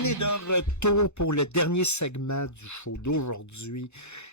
On est de retour pour le dernier segment du show d'aujourd'hui.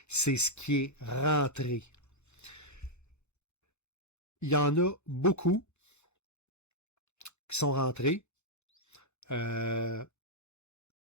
C'est ce qui est rentré. Il y en a beaucoup qui sont rentrés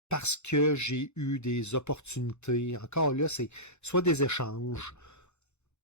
parce que j'ai eu des opportunités. Encore là, c'est soit des échanges,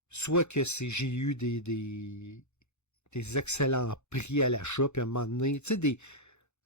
soit que j'ai eu des excellents prix à l'achat, puis à un moment donné, tu sais,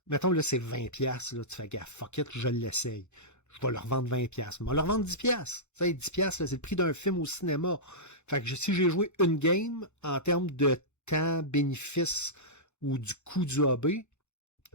mettons là, c'est 20$, là, tu fais gaffe, fuck it, je l'essaye. Je vais leur vendre 20$. Mais on leur vendre 10$. Tu sais, 10$, là, c'est le prix d'un film au cinéma. Fait que si j'ai joué une game, en termes de temps, bénéfice ou du coût du hobby,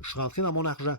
je suis rentré dans mon argent.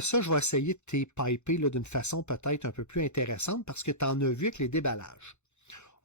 Ça, je vais essayer de t'épiper d'une façon peut-être un peu plus intéressante parce que tu en as vu avec les déballages.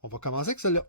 On va commencer avec celle-là.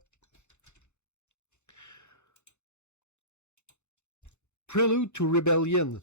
Prelude to Rebellion.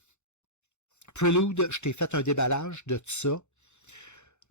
Prelude, je t'ai fait un déballage de tout ça.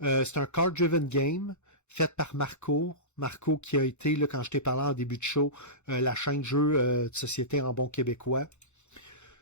C'est un card-driven game fait par Marco. Marco qui a été, là, quand je t'ai parlé en début de show, la chaîne de jeux de société en bon québécois.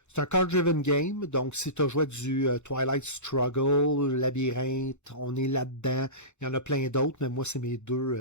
C'est un card-driven game, donc si tu as joué du Twilight Struggle, Labyrinthe, on est là-dedans. Il y en a plein d'autres, mais moi, c'est mes deux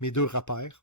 repères.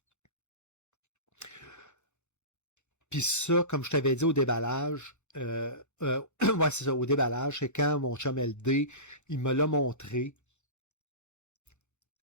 Puis ça, comme je t'avais dit au déballage, ouais, c'est ça, au déballage, c'est quand mon chum LD, il me l'a montré.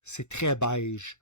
C'est très beige.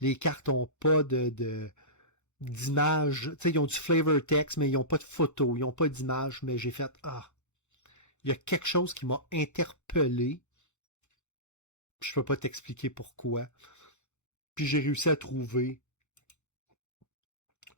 Les cartes n'ont pas d'image. Tu sais, ils ont du flavor text, mais ils n'ont pas de photo, ils n'ont pas d'image. Mais j'ai fait, il y a quelque chose qui m'a interpellé. Je peux pas t'expliquer pourquoi. Puis j'ai réussi à trouver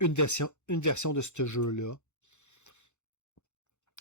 une version de ce jeu-là.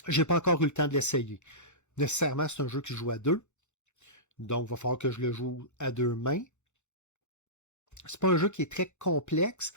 J'ai pas encore eu le temps de l'essayer. Nécessairement, c'est un jeu qui joue à deux. Donc, il va falloir que je le joue à deux mains. C'est pas un jeu qui est très complexe,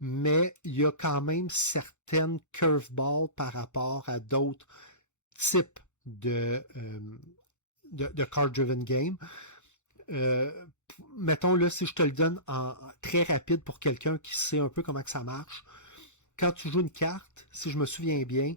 mais il y a quand même certaines curveballs par rapport à d'autres types de card-driven game. Mettons là, si je te le donne en très rapide pour quelqu'un qui sait un peu comment que ça marche, quand tu joues une carte, si je me souviens bien,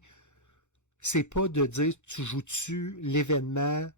c'est pas de dire tu joues-tu l'événement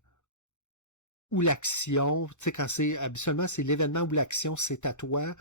ou l'action. Tu sais, quand c'est habituellement c'est l'événement ou l'action, c'est à toi.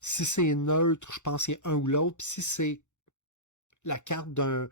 Si c'est neutre, je pense qu'il y a un ou l'autre. Puis si c'est la carte de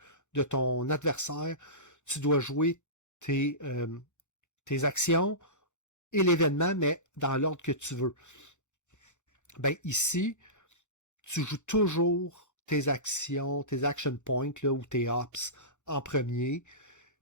ton adversaire, tu dois jouer tes actions et l'événement, mais dans l'ordre que tu veux. Ben ici, tu joues toujours tes actions, tes action points là, ou tes ops en premier.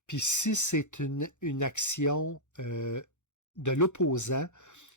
Puis si c'est une action de l'opposant,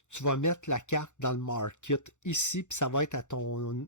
tu vas mettre la carte dans le market ici, puis ça va être à ton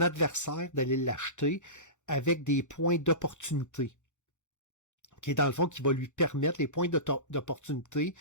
adversaire d'aller l'acheter avec des points d'opportunité. Qui est dans le fond qui va lui permettre les points d'opportunité.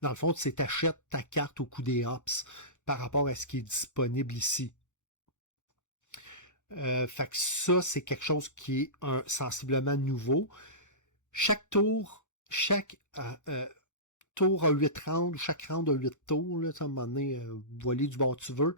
Dans le fond, c'est t'achètes ta carte au coût des hops par rapport à ce qui est disponible ici. Fait que ça, c'est quelque chose qui est sensiblement nouveau. Chaque tour a 8 rounds, chaque round a 8 tours, là, à un moment donné, voler du bord tu veux.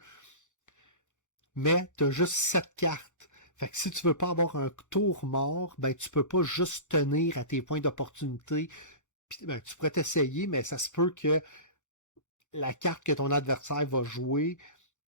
Mais tu as juste 7 cartes. Fait que si tu veux pas avoir un tour mort, ben tu peux pas juste tenir à tes points d'opportunité. Puis, ben, tu pourrais t'essayer, mais ça se peut que la carte que ton adversaire va jouer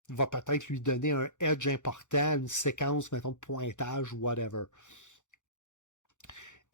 va peut-être lui donner un edge important, une séquence, mettons, de pointage ou whatever.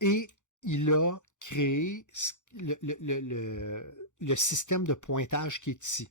Et il a créé le système de pointage qui est ici.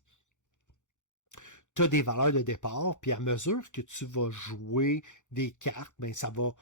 Tu as des valeurs de départ, puis à mesure que tu vas jouer des cartes, ben ça va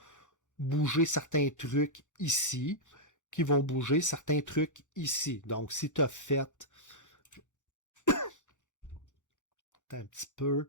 bouger certains trucs ici, qui vont bouger certains trucs ici. Donc, si tu as fait un petit peu.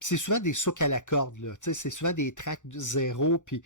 C'est souvent des souks à la corde, là. C'est souvent des tracks de zéro, puis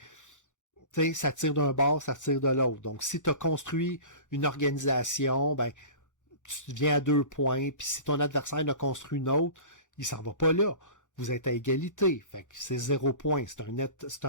ça tire d'un bord, ça tire de l'autre. Donc, si tu as construit une organisation, ben, tu viens à 2 points, puis si ton adversaire a construit une autre, il s'en va pas là. Vous êtes à égalité. Fait que c'est 0 points. C'est un net, c'est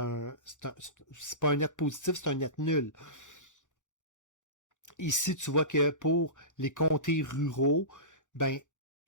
pas un net positif, c'est un net nul. Ici, tu vois que pour les comtés ruraux, ben,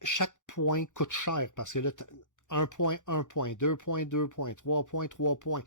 chaque point coûte cher parce que là, 1 point, 1 point, 2 points, 2 points, 3 points, 3 points.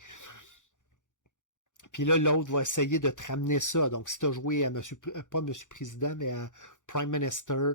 Puis là, l'autre va essayer de te ramener ça. Donc, si tu as joué à Monsieur, pas Monsieur Président, mais à Prime Minister,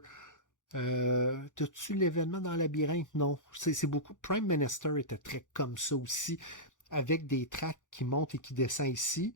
t'as-tu l'événement dans le labyrinthe? Non. C'est beaucoup. Prime Minister était très comme ça aussi, avec des tracks qui montent et qui descendent ici.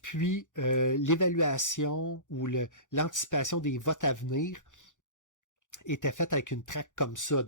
Puis, l'évaluation ou l'anticipation des votes à venir était faite avec une track comme ça.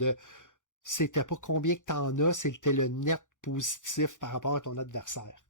C'était pas combien que t'en as, c'était le net positif par rapport à ton adversaire.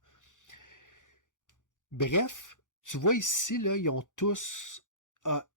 Bref, tu vois ici, là, ils ont tous.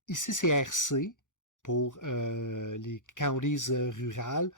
Ici, c'est RC pour les counties rurales,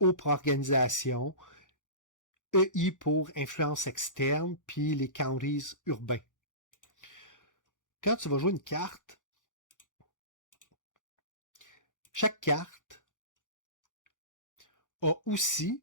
O pour organisation, EI pour influence externe, puis les counties urbains. Quand tu vas jouer une carte, chaque carte a aussi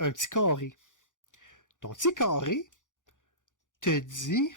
un petit carré. Ton petit carré te dit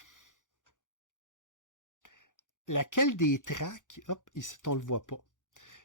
laquelle des tracks, hop, ici, on ne le voit pas.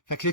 Fait que le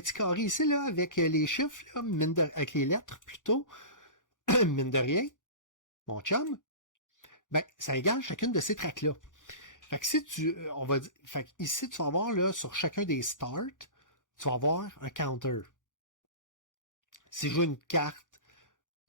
petit carré ici, là, avec les chiffres, là, avec les lettres plutôt, mine de rien, mon chum, ben, ça égale chacune de ces tracks-là. Fait que si on va dire, fait que ici, tu vas avoir, là, sur chacun des starts, tu vas avoir un counter. Si je joue une carte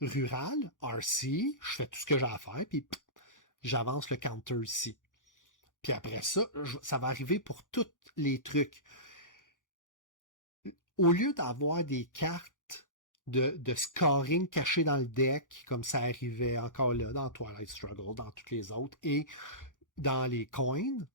rurale, RC, je fais tout ce que j'ai à faire, puis j'avance le counter ici. Puis après ça, ça va arriver pour tous les trucs. Au lieu d'avoir des cartes de scoring cachées dans le deck, comme ça arrivait encore là, dans Twilight Struggle, dans toutes les autres, et dans les coins,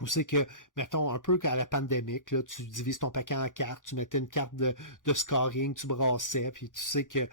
où c'est que, mettons, un peu qu'à la pandémie, là, tu divises ton paquet en cartes, tu mettais une carte de scoring, tu brassais, puis tu sais qu'ils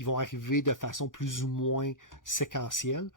vont arriver de façon plus ou moins séquentielle.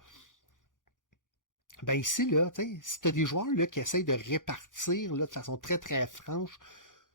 Ben ici, là, si tu as des joueurs là, qui essayent de répartir là, de façon très très franche,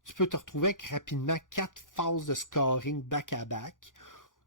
tu peux te retrouver avec rapidement 4 phases de scoring back-à-back.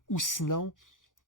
Ou sinon,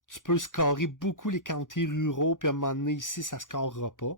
tu peux scorer beaucoup les counties ruraux, puis à un moment donné, ici, ça ne scorera pas.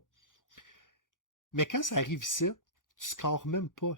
Mais quand ça arrive ici, tu ne scores même pas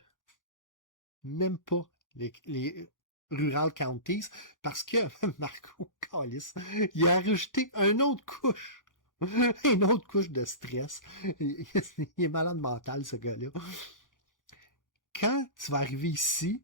les rural counties, parce que Marco Callis, il a rajouté une autre couche. Une autre couche de stress. Il est malade mental, ce gars-là. Quand tu vas arriver ici,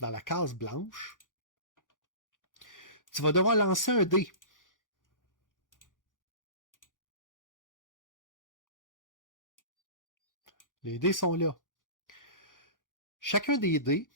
dans la case blanche, tu vas devoir lancer un dé. Les dés sont là. Chacun des dés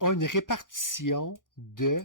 a une répartition de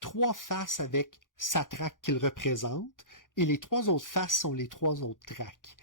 3 faces avec sa track qu'il représente, et les 3 autres faces sont les 3 autres tracks.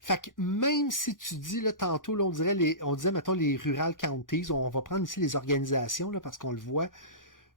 Fait que même si tu dis, là, tantôt, là, on disait, mettons, les rural counties, on va prendre ici les organisations, là, parce qu'on le voit,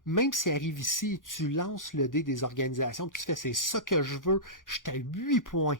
même si arrive ici et tu lances le dé des organisations, tu fais, c'est ça que je veux, je suis à 8 points.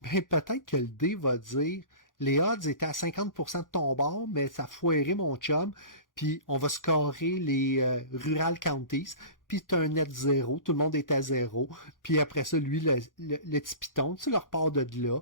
Ben, peut-être que le dé va dire, les odds étaient à 50% de ton bord, mais ça foirait mon chum, puis on va scorer les rural counties, puis tu as un net zéro, tout le monde est à zéro, puis après ça, lui, le petit piton, tu le repars de là,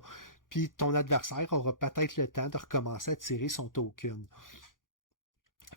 puis ton adversaire aura peut-être le temps de recommencer à tirer son token.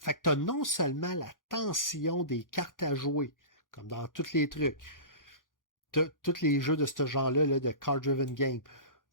Fait que tu as non seulement la tension des cartes à jouer, comme dans tous les trucs, tous les jeux de ce genre-là, là, de card-driven game,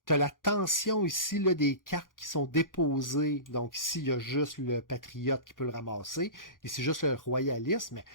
tu as la tension ici là, des cartes qui sont déposées. Donc ici, il y a juste le patriote qui peut le ramasser. Ici, juste le royalisme. Mais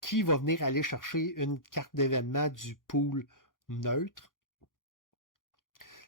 qui va venir aller chercher une carte d'événement du pool neutre?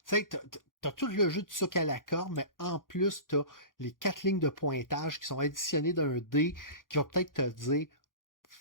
Tu sais, tu as tout le jeu de sucre à la corde, mais en plus, tu as les 4 lignes de pointage qui sont additionnées d'un dé qui vont peut-être te dire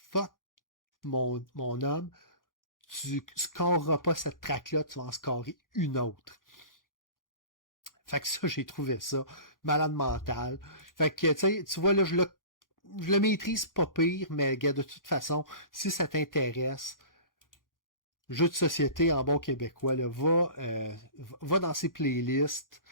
fuck mon homme, tu ne scoreras pas cette track-là, tu vas en scorer une autre. Fait que ça, j'ai trouvé ça malade mental. Fait que, tu vois, là, je le maîtrise pas pire, mais gars, de toute façon, si ça t'intéresse, jeu de société en bon québécois, là, va dans ses playlists.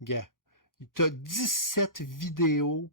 Gars, t'as 17 vidéos.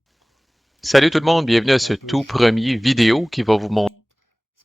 Salut tout le monde, bienvenue à ce Un peu, tout premier vidéo qui va vous montrer.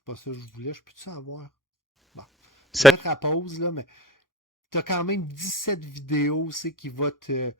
c'est pas ça que je voulais, je peux-tu savoir? Bon, je vais Salut. mettre à pause, là, mais t'as quand même 17 vidéos, c'est qui va te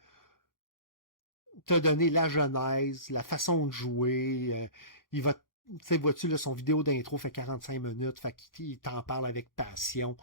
donner la genèse, la façon de jouer. il va, tu sais, vois-tu, là, son vidéo d'intro fait 45 minutes, fait qu'il t'en parle avec passion.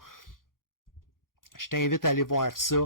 Je t'invite à aller voir ça.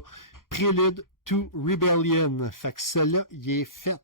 Prelude to Rebellion. Fait que celui-là, il est fait.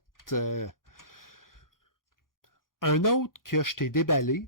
Un autre que je t'ai déballé,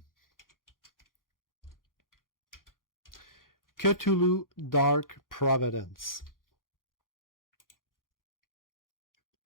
Cthulhu Dark Providence.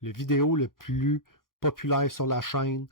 Le vidéo le plus populaire sur la chaîne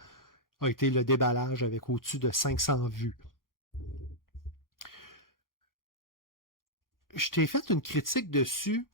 a été le déballage avec au-dessus de 500 vues. Je t'ai fait une critique dessus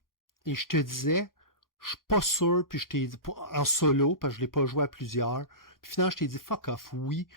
et je te disais, je suis pas sûr, puis je t'ai dit, en solo, parce que je l'ai pas joué à plusieurs, puis finalement je t'ai dit fuck off, oui,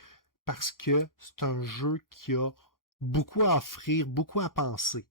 parce que c'est un jeu qui a beaucoup à offrir, beaucoup à penser.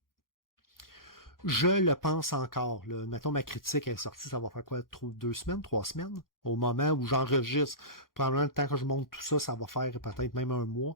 Je le pense encore. Là. Mettons, ma critique est sortie, ça va faire quoi, 2 semaines, 3 semaines? Au moment où j'enregistre. Probablement le temps que je monte tout ça, ça va faire peut-être même un mois.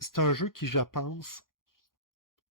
C'est un jeu qui, je pense,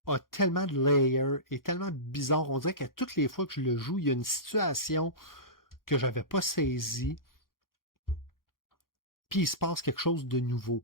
a tellement de layers et tellement bizarre. On dirait qu'à toutes les fois que je le joue, il y a une situation que j'avais pas saisie, puis il se passe quelque chose de nouveau.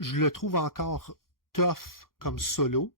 Je le trouve encore tough comme solo.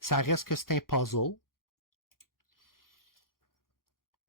Ça reste que c'est un puzzle.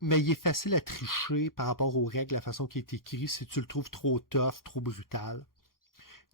Mais il est facile à tricher par rapport aux règles, la façon qu'il est écrit, si tu le trouves trop tough, trop brutal.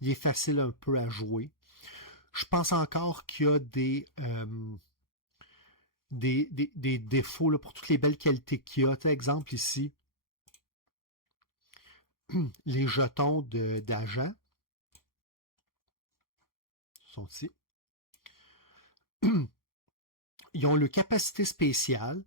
Il est facile un peu à jouer. Je pense encore qu'il y a des défauts là, pour toutes les belles qualités qu'il y a. Exemple ici, les jetons d'agents sont ici. Ils ont leur capacité spéciale.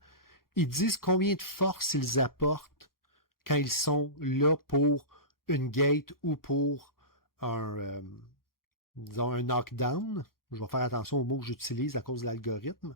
Ils disent combien de force ils apportent quand ils sont là pour une gate ou pour disons un knockdown. Je vais faire attention aux mots que j'utilise à cause de l'algorithme.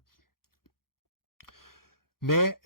Mais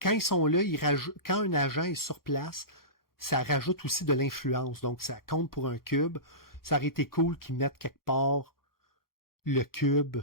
quand ils sont là, quand un agent est sur place, ça rajoute aussi de l'influence. Donc, ça compte pour un cube. Ça aurait été cool qu'ils mettent quelque part le cube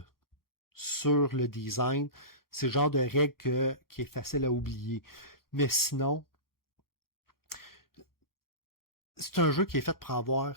sur le design. C'est le genre de règle qui est facile à oublier. Mais sinon, c'est un jeu qui est fait pour avoir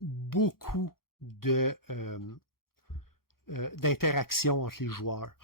beaucoup d'interaction entre les joueurs.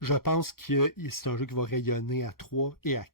Je pense que c'est un jeu qui va rayonner à 3 et à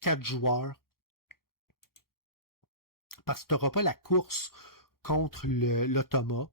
4 joueurs. Parce que tu n'auras pas la course contre l'automa.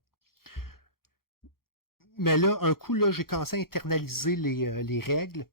Mais là, un coup, là, j'ai commencé à internaliser les règles.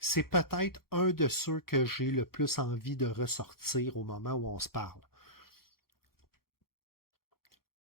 C'est peut-être un de ceux que j'ai le plus envie de ressortir au moment où on se parle.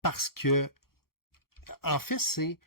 Parce que, en fait, c'est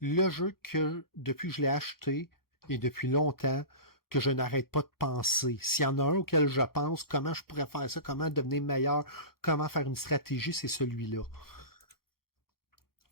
le jeu que, depuis que je l'ai acheté, et depuis longtemps, que je n'arrête pas de penser. S'il y en a un auquel je pense, comment je pourrais faire ça, comment devenir meilleur, comment faire une stratégie, c'est celui-là.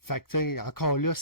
Fait que, encore là,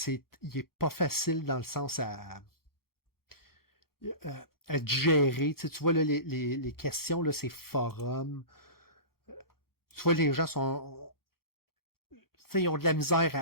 il est pas facile dans le sens à digérer. Tu vois, là, les questions, là, c'est forum. Tu vois, les gens ils ont de la misère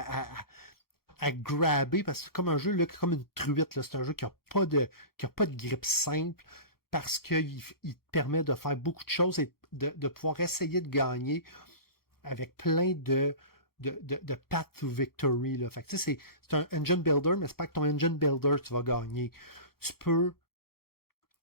à grabber parce que c'est comme un jeu, là, comme une truite. Là, c'est un jeu qui a pas de grippe simple parce qu'il te permet de faire beaucoup de choses et de pouvoir essayer de gagner avec plein de path to victory. Là. Fait que, c'est un engine builder, mais c'est pas que ton engine builder tu vas gagner. Tu peux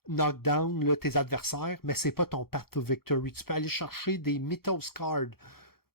knock down là, tes adversaires, mais c'est pas ton path to victory. Tu peux aller chercher des mythos cards,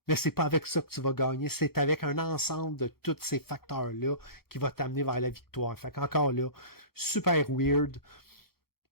mais c'est pas avec ça que tu vas gagner. C'est avec un ensemble de tous ces facteurs-là qui va t'amener vers la victoire. Fait qu'encore là, super weird,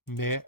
mais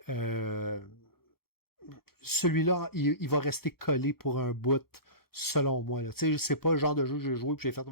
celui-là, il va rester collé pour un bout, selon moi. Tu sais, c'est pas le genre de jeu que j'ai joué et j'ai fait,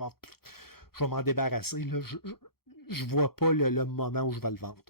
je vais m'en débarrasser. Là. Je vois pas le moment où je vais le vendre.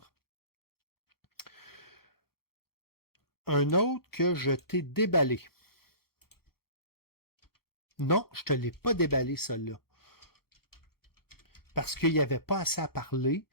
Un autre que je t'ai déballé. Non, je te l'ai pas déballé, celui-là. Parce qu'il n'y avait pas assez à parler.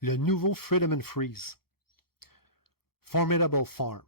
Le nouveau Freedom and Freeze. Formidable Farm.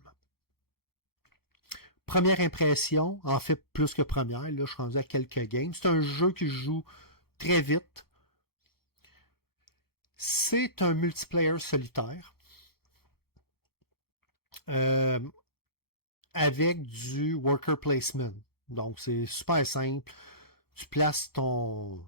Première impression, en fait plus que première, là je suis rendu à quelques games. C'est un jeu qui joue très vite. C'est un multiplayer solitaire euh, avec du worker placement. Donc c'est super simple. Tu places ton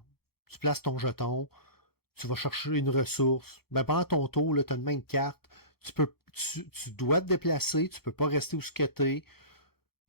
jeton, tu vas chercher une ressource. Ben, pendant ton tour, tu as une main de carte. Tu dois te déplacer, tu peux pas rester où ce que t'es,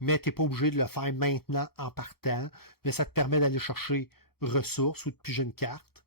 mais tu n'es pas obligé de le faire maintenant en partant. Mais ça te permet d'aller chercher ressources ou de piger une carte.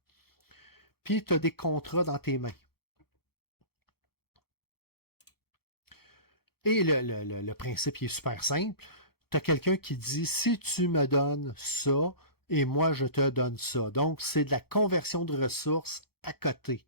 Puis tu as des contrats dans tes mains. Et le principe il est super simple. Tu as quelqu'un qui dit si tu me donnes ça, et moi je te donne ça. Donc c'est de la conversion de ressources à côté.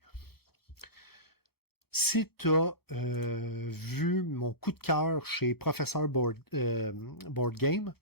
Si tu as vu mon coup de cœur chez Professeur Board Game,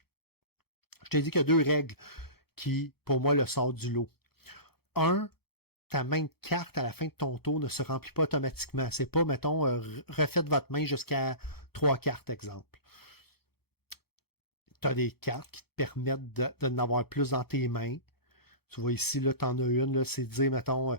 je t'ai dit qu'il y a deux règles qui, pour moi, le sortent du lot. Un, ta main de carte à la fin de ton tour ne se remplit pas automatiquement. C'est pas, mettons, refaites votre main jusqu'à 3 cartes, exemple. Tu as des cartes qui te permettent de n'avoir plus dans tes mains. Tu vois ici, là, tu en as une, c'est dire, mettons,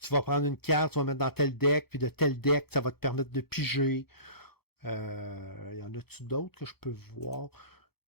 tu vas prendre une carte, tu vas mettre dans tel deck, puis de tel deck, ça va te permettre de piger. Y en a-tu d'autres que je peux voir?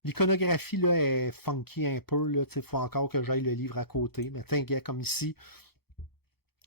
L'iconographie là, est funky un peu. Il faut encore que j'aille le livre à côté. Mais t'inquiète, comme ici,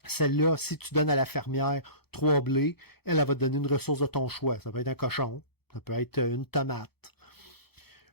celle-là, si tu donnes à la fermière 3 blés, elle va te donner une ressource de ton choix. Ça peut être un cochon, ça peut être une tomate.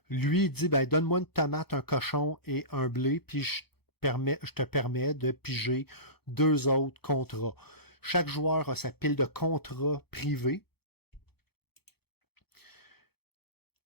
Lui, il dit, ben, donne-moi une tomate, un cochon et un blé, puis je te permets de piger 2 autres contrats. Chaque joueur a sa pile de contrats privés.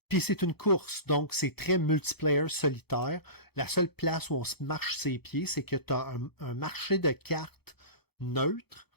Puis c'est une course, donc c'est très multiplayer solitaire. La seule place où on se marche ses pieds, c'est que tu as un marché de cartes neutre.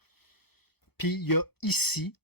Puis il y a ici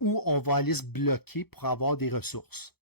où on va aller se bloquer pour avoir des ressources.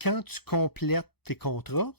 Quand tu complètes tes contrats,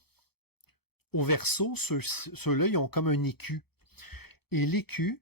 au verso, ceux-là, ils ont comme un écu. Et l'écu,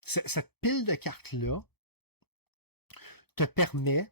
cette pile de cartes-là, te permet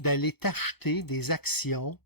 d'aller t'acheter des actions,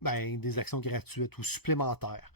ben, des actions gratuites ou supplémentaires.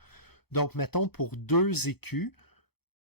Donc, mettons, pour 2 écus,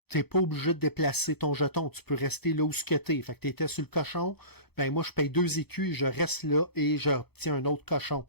tu n'es pas obligé de déplacer ton jeton. Tu peux rester là où ce que tu es. Fait que tu étais sur le cochon, ben moi, je paye 2 écus, je reste là et j'obtiens un autre cochon.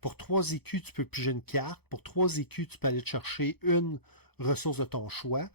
Pour 3 écus, tu peux piger une carte. Pour 3 écus, tu peux aller te chercher une ressource de ton choix.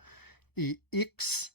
Et X,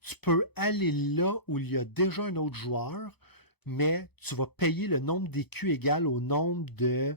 tu peux aller là où il y a déjà un autre joueur, mais tu vas payer le nombre d'écus égal au nombre de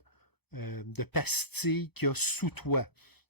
pastilles qu'il y a sous toi.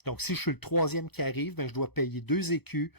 Donc, si je suis le 3e qui arrive, ben, je dois payer 2 écus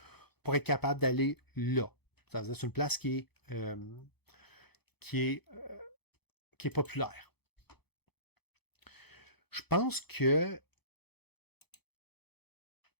pour être capable d'aller là. Ça veut dire que c'est une place qui est populaire. Je pense que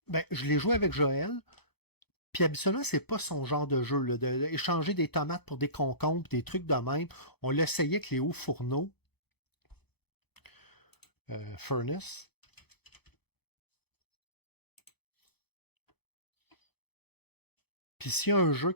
ben, je l'ai joué avec Joël, puis habituellement, c'est pas son genre de jeu, là, d'échanger des tomates pour des concombres, des trucs de même. On l'essayait avec les hauts fourneaux. Furnace. Puis s'il y a un jeu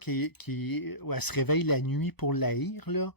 où elle se réveille la nuit pour l'haïr, là,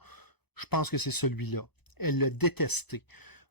je pense que c'est celui-là. Elle l'a détesté.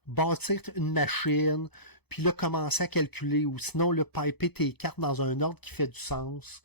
Bâtir une machine, puis là, commencer à calculer, ou sinon, le piper tes cartes dans un ordre qui fait du sens.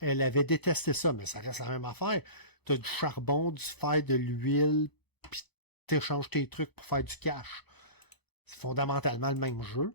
Elle avait détesté ça, mais ça reste la même affaire. Tu as du charbon, du fer, de l'huile, puis tu échanges tes trucs pour faire du cash. C'est fondamentalement le même jeu.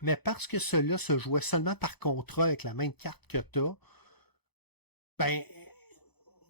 Mais parce que cela se jouait seulement par contrat avec la même carte que tu as, ben,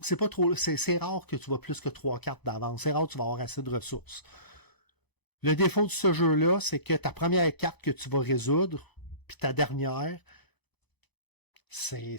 c'est pas trop. C'est rare que tu vas plus que 3 cartes d'avance. C'est rare que tu vas avoir assez de ressources. Le défaut de ce jeu-là, c'est que ta première carte que tu vas résoudre, puis ta dernière, c'est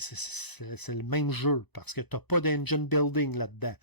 le même jeu, parce que tu n'as pas d'engine building là-dedans.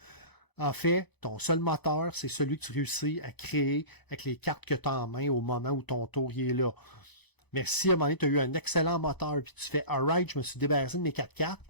En fait, ton seul moteur, c'est celui que tu réussis à créer avec les cartes que tu as en main au moment où ton tour est là. Mais si à un moment donné, tu as eu un excellent moteur, puis tu fais alright, je me suis débarrassé de mes 4 cartes,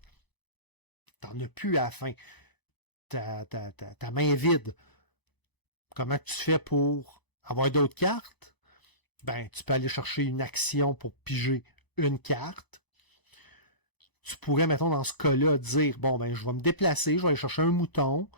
t'en as plus à la fin. Ta main est vide. Comment tu fais pour avoir d'autres cartes? Ben, tu peux aller chercher une action pour piger une carte. tu pourrais, mettons, dans ce cas-là, dire, bon, ben, je vais me déplacer, je vais aller chercher un mouton,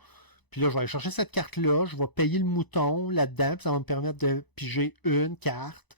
puis là, je vais aller chercher cette carte-là, je vais payer le mouton là-dedans, puis ça va me permettre de piger une carte.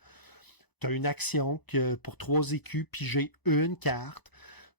Tu as une action que pour 3 écus, piger une carte.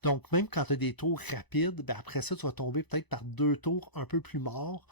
Donc, même quand tu as des tours rapides, ben après ça, tu vas tomber peut-être par 2 tours un peu plus morts,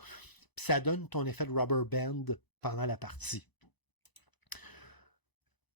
puis ça donne ton effet de rubber band pendant la partie.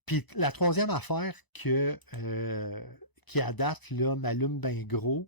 Puis la troisième affaire qui à date là, m'allume bien gros,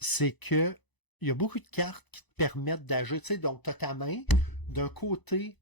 c'est que il y a beaucoup de cartes qui te permettent d'agir. Tu sais, donc tu as ta main, d'un côté.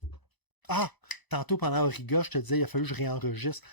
Ah! Tantôt pendant Origa, je te disais, il a fallu que je réenregistre.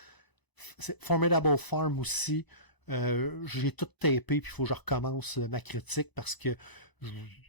Formidable Farm aussi. J'ai tout tapé, puis il faut que je recommence ma critique parce que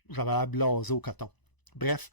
j'avais l'air blasé au coton. Bref,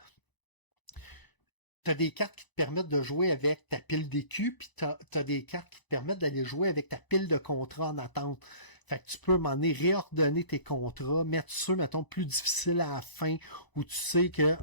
tu as des cartes qui te permettent de jouer avec ta pile d'écus, puis tu as des cartes qui te permettent d'aller jouer avec ta pile de contrats en attente. Fait que tu peux m'en réordonner tes contrats, mettre ceux, mettons, plus difficiles à la fin, où tu sais que,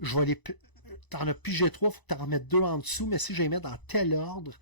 je vais les. T'en as pigé 3, il faut que tu en remettes 2 en dessous, mais si je les mets dans tel ordre,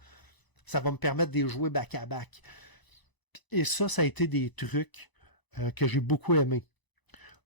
ça va me permettre de les jouer back-à-back. Et ça a été des trucs que j'ai beaucoup aimé.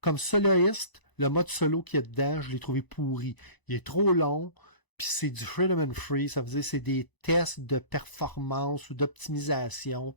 Comme soloiste, le mode solo qui est dedans, je l'ai trouvé pourri. Il est trop long, puis c'est du freedom and free, ça veut dire c'est des tests de performance ou d'optimisation.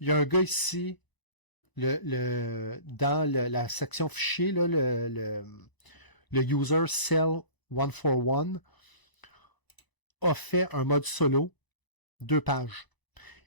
Il y a un gars ici, dans la section fichier, là, le user cell 141 a fait un mode solo, 2 pages.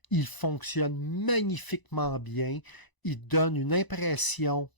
Il fonctionne magnifiquement bien. Il donne une impression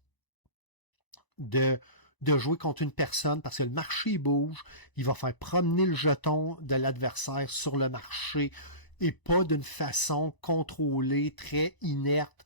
de jouer contre une personne parce que le marché bouge. Il va faire promener le jeton de l'adversaire sur le marché et pas d'une façon contrôlée, très inerte,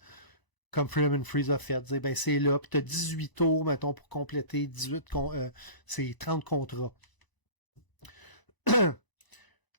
comme Freedom and Freeze a fait. Dire, ben c'est là, puis tu as 18 tours, mettons, pour compléter 18, c'est 30 contrats.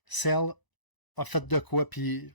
Cell a fait de quoi, puis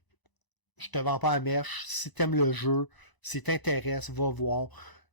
je te vends pas la mèche. Si t'aimes le jeu, si t'intéresse, va voir.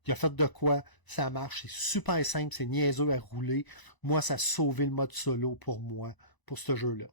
Il a fait de quoi, ça marche. C'est super simple, c'est niaiseux à rouler. Moi, ça a sauvé le mode solo pour moi, pour ce jeu-là.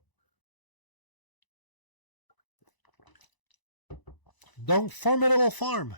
Donc, Formidable Farm.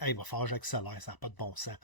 Hey, il va falloir que j'accélère, ça n'a pas de bon sens.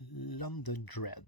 London Dread.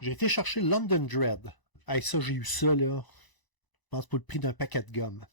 J'ai été chercher London Dread. Hey, ça, j'ai eu ça, là. Je pense pour le prix d'un paquet de gomme.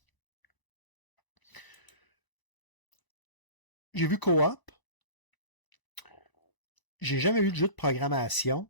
J'ai vu Co-op. J'ai jamais eu de jeu de programmation.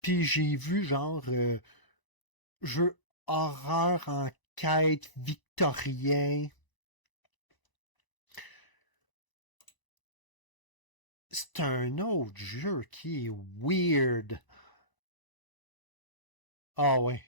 Puis j'ai vu genre jeu horreur enquête victorien. C'est un autre jeu qui est weird. Ah ouais.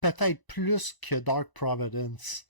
Peut-être plus que Dark Providence.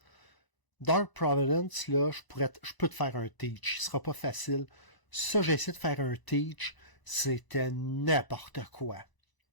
Dark Providence, là, je peux te faire un teach. Ce sera pas facile. Ça, j'ai essayé de faire un teach. C'était n'importe quoi.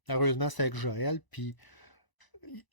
Heureusement, c'était avec Joël. Puis,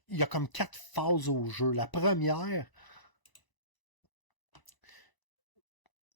il y a comme 4 phases au jeu. La première,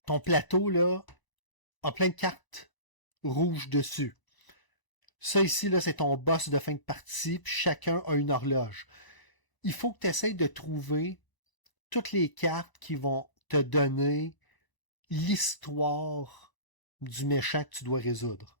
ton plateau, là, a plein de cartes rouges dessus. Ça ici, là, c'est ton boss de fin de partie, puis chacun a une horloge. Il faut que tu essayes de trouver toutes les cartes qui vont te donner l'histoire du méchant que tu dois résoudre.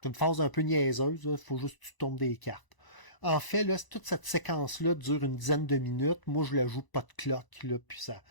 C'est une phase un peu niaiseuse, il faut juste que tu tombes des cartes. En fait, là, toute cette séquence-là dure une dizaine de minutes. Moi, je la joue pas de clock, là, puis ça.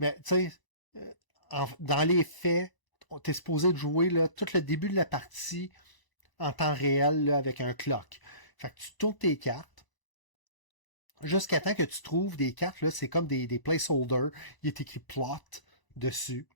Mais, tu sais, dans les faits, t'es supposé de jouer là, tout le début de la partie en temps réel là, avec un clock. Fait que tu tournes tes cartes jusqu'à temps que tu trouves des cartes, là, c'est comme des placeholders. Il est écrit plot dessus.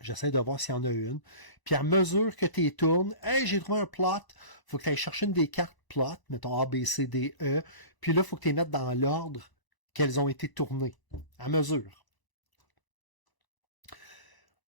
J'essaie de voir s'il y en a une. Puis à mesure que tu les tournes, hey, j'ai trouvé un plot. Faut que tu ailles chercher une des cartes plot, mettons A, B, C, D, E. Puis là, il faut que tu les mettes dans l'ordre qu'elles ont été tournées. À mesure.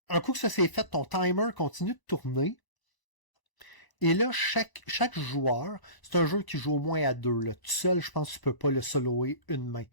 Un coup que ça s'est fait, ton timer continue de tourner. Et là, chaque joueur, c'est un jeu qui joue au moins à 2. Là. Tout seul, je pense que tu ne peux pas le soloer une main.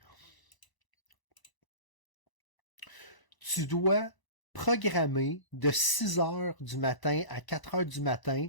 Tu dois programmer de 6 heures du matin à 4 heures du matin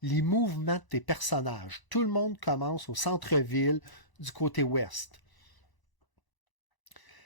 les mouvements de tes personnages. Tout le monde commence au centre-ville du côté ouest.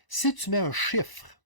Si tu mets un chiffre,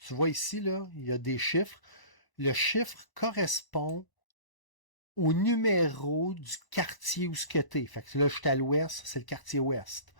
tu vois ici, là, il y a des chiffres. Le chiffre correspond au numéro du quartier où ce que t'es. Fait que là, je suis à l'ouest, c'est le quartier ouest.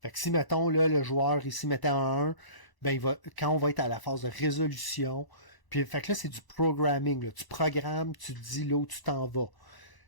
Fait que si, mettons, là, le joueur ici mettait un 1, ben, quand on va être à la phase de résolution, puis fait que là, c'est du programming. Là. Tu programmes, tu dis là où tu t'en vas.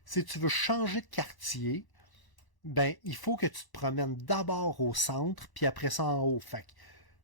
Si tu veux changer de quartier, ben, il faut que tu te promènes d'abord au centre, puis après ça en haut. Fait que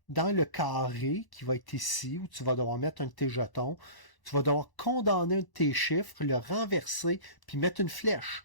dans le carré qui va être ici, où tu vas devoir mettre un de tes jetons, tu vas devoir condamner un de tes chiffres, le renverser, puis mettre une flèche.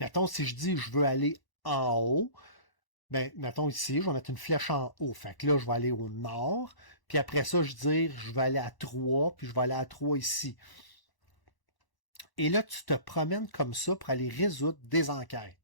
Mettons, si je dis je veux aller en haut, ben, mettons ici, je vais mettre une flèche en haut. Fait que là, je vais aller au nord, puis après ça, je dis je vais aller à 3, puis je vais aller à 3 ici. Et là, tu te promènes comme ça pour aller résoudre des enquêtes.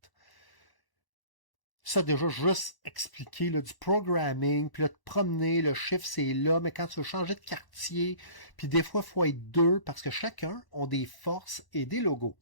Ça, déjà, juste expliquer là, du programming, puis là, te promener, le chiffre, c'est là, mais quand tu veux changer de quartier, puis des fois, il faut être deux, parce que chacun a des forces et des logos.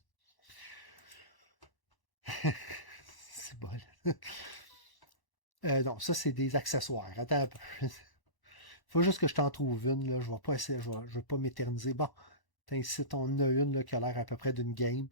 C'est bon. Non, ça, c'est des accessoires. Attends un peu. Faut juste que je t'en trouve une, là. Je vais pas essayer, je vais pas m'éterniser. Bon, ici, on en a une là, qui a l'air à peu près d'une game.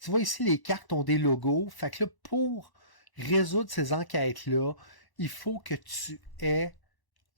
Tu vois ici, les cartes ont des logos. Fait que là, pour résoudre ces enquêtes-là, il faut que tu aies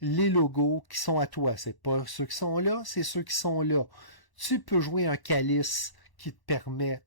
les logos qui sont à toi. C'est pas ceux qui sont là, c'est ceux qui sont là. Tu peux jouer un calice qui te permet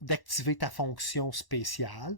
d'activer ta fonction spéciale.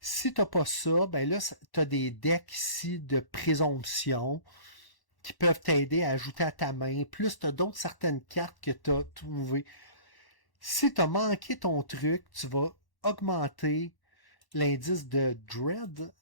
Si tu n'as pas ça, ben là, tu as des decks ici de présomption qui peuvent t'aider à ajouter à ta main. Plus tu as d'autres certaines cartes que tu as trouvées. Si tu as manqué ton truc, tu vas augmenter l'indice de Dread.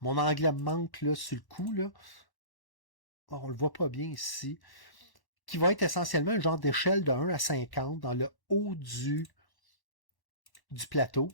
Mon anglais me manque là, sur le coup. Là. On le voit pas bien ici. Qui va être essentiellement un genre d'échelle de 1 à 50 dans le haut du plateau.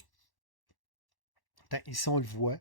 Ici, on le voit.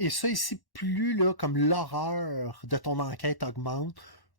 Et ça ici, plus là, comme l'horreur de ton enquête augmente,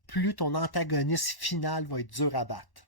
plus ton antagoniste final va être dur à battre.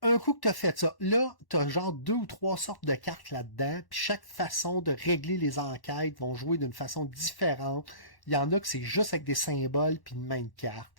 Un coup que tu as fait ça, là, tu as genre 2 ou 3 sortes de cartes là-dedans, puis chaque façon de régler les enquêtes vont jouer d'une façon différente. Il y en a que c'est juste avec des symboles puis une main de carte.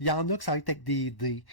Il y en a que ça va être avec des dés.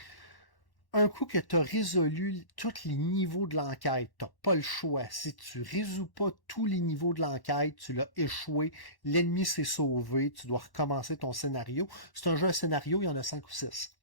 Un coup que tu as résolu tous les niveaux de l'enquête, tu n'as pas le choix. Si tu ne résous pas tous les niveaux de l'enquête, tu l'as échoué, l'ennemi s'est sauvé, tu dois recommencer ton scénario. C'est un jeu à scénario, il y en a 5 ou 6.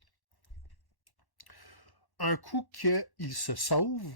Un coup qu'il se sauve,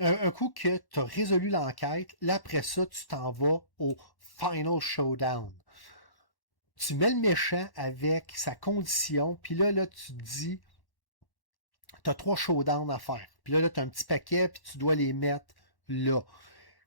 un coup que tu as résolu l'enquête, là après ça, tu t'en vas au Final Showdown. Tu mets le méchant avec sa condition, puis là, tu te dis, tu as 3 showdowns à faire. Puis là, tu as un petit paquet, puis tu dois les mettre là.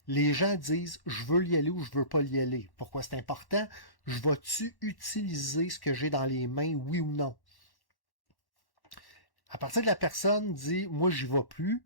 Les gens disent, je veux y aller ou je veux pas y aller. Pourquoi c'est important? Je vais-tu utiliser ce que j'ai dans les mains, oui ou non? À partir de la personne dit, moi, j'y vais plus,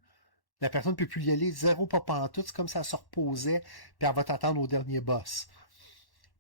la personne ne peut plus y aller, zéro pas pantoute, c'est comme ça se reposait, puis elle va t'attendre au dernier boss.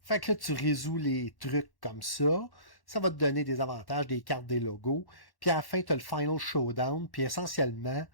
Fait que là, tu résous les trucs comme ça va te donner des avantages, des cartes, des logos, puis à la fin, tu as le Final Showdown, puis essentiellement,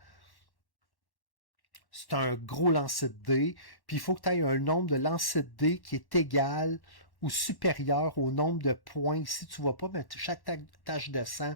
c'est un gros lancer de dés, puis il faut que tu aies un nombre de lancers de dés qui est égal ou supérieur au nombre de points. Si tu ne vois pas, ben, chaque tâche de sang,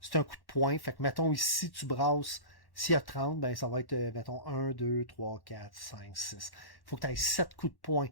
c'est un coup de poing. Fait que, mettons, ici, tu brasses, s'il y a 30, ben, ça va être, mettons, 1, 2, 3, 4, 5, 6. Il faut que tu aies 7 coups de poing.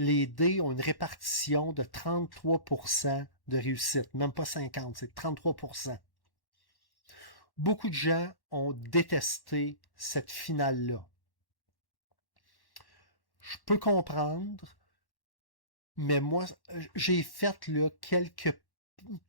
Les dés ont une répartition de 33% de réussite. Même pas 50, c'est 33%. Beaucoup de gens ont détesté cette finale-là. Je peux comprendre, mais moi, j'ai fait là, quelques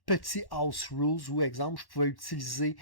petits house rules où, exemple, je pouvais utiliser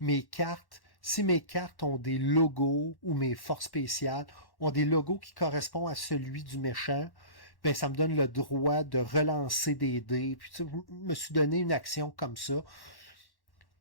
mes cartes. Si mes cartes ont des logos ou mes forces spéciales ont des logos qui correspondent à celui du méchant, ben ça me donne le droit de relancer des dés. Puis, tu sais, je me suis donné une action comme ça.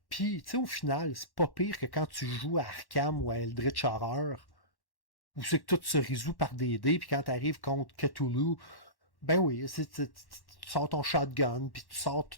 Puis, tu sais, au final, c'est pas pire que quand tu joues à Arkham ou à Eldritch Horror, où c'est que tout se résout par des dés, puis quand tu arrives contre Cthulhu, ben oui, tu sors ton shotgun, puis tu sors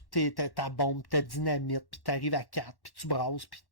ta bombe, ta dynamite, puis tu arrives à 4, puis tu brasses, puis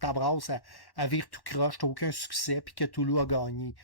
t'embrasses à vire tout croche, t'as aucun succès, puis Cthulhu a gagné.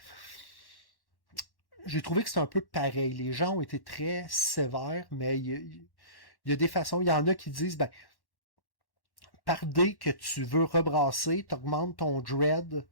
J'ai trouvé que c'est un peu pareil. Les gens ont été très sévères, mais il y a des façons. Il y en a qui disent, ben, par dé que tu veux rebrasser, tu augmentes ton dread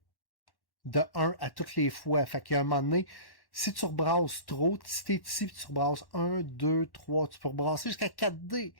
de 1 à toutes les fois. Fait qu'à un moment donné, si tu rebrasses trop, si t'es ici, puis tu rebrasses 1, 2, 3, tu peux rebrasser jusqu'à 4 dés.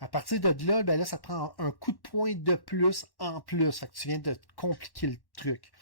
À partir de là, ben là, ça prend un coup de poing de plus en plus. Fait que tu viens de te compliquer le truc.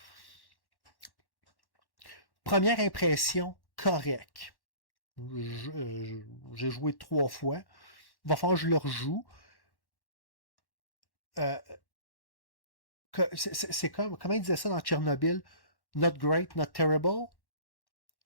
Première impression, correct. J'ai joué 3 fois. Il va falloir que je le rejoue. Euh, c'est comme, comment il disait ça dans Tchernobyl? Not great, not terrible.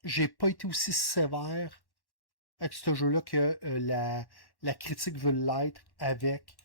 J'ai pas été aussi sévère avec ce jeu-là que la critique veut l'être avec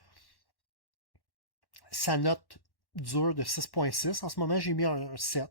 sa note dure de 6.6. En ce moment, j'ai mis un 7.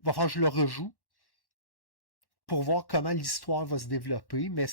Il va falloir que je le rejoue pour voir comment l'histoire va se développer, mais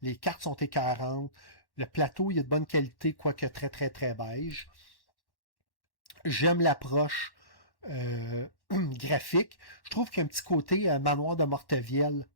les cartes sont écœurantes. Le plateau, il est de bonne qualité, quoique très, très, très beige. J'aime l'approche graphique. Je trouve qu'il y a un petit côté manoir de Mortevielle.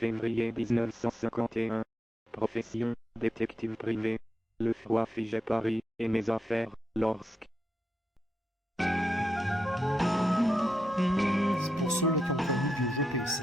Février 1951. Profession, détective privé. Le froid figeait Paris et mes affaires, lorsque... C'est pour ceux qui ont connu des jeux PC.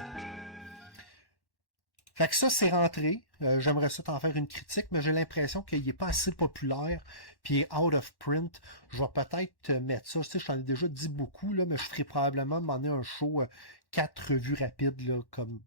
Fait que ça, c'est rentré. J'aimerais ça t'en faire une critique, mais j'ai l'impression qu'il n'est pas assez populaire, puis il est out of print. Je vais peut-être mettre ça. Tu sais, je t'en ai déjà dit beaucoup, là, mais je ferai probablement m'en un show 4 revues rapides, là, comme...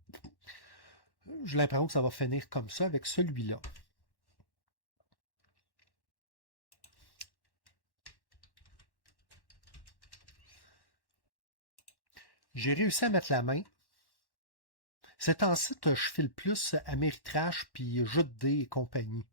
J'ai l'impression que ça va finir comme ça avec celui-là. J'ai réussi à mettre la main. Ces temps-ci, je file plus Ameritrash puis jeux de dés et compagnie.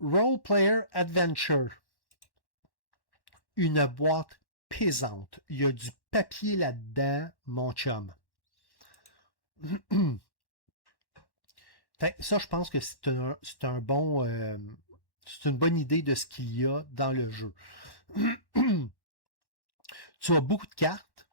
Role Player Adventure. Une boîte pesante. Il y a du papier là-dedans, mon chum. Ça, je pense que c'est un bon... c'est une bonne idée de ce qu'il y a dans le jeu. Tu as beaucoup de cartes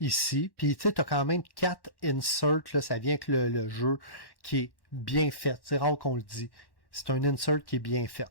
ici, puis tu sais, tu as quand même 4 inserts, là, ça vient avec le jeu qui est bien fait. C'est rare qu'on le dit. C'est un insert qui est bien fait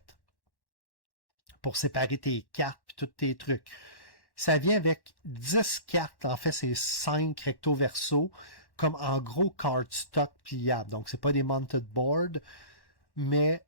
pour séparer tes cartes et tous tes trucs. Ça vient avec 10 cartes, en fait c'est 5 recto verso, comme en gros cardstock pliable. Donc c'est pas des mounted boards, mais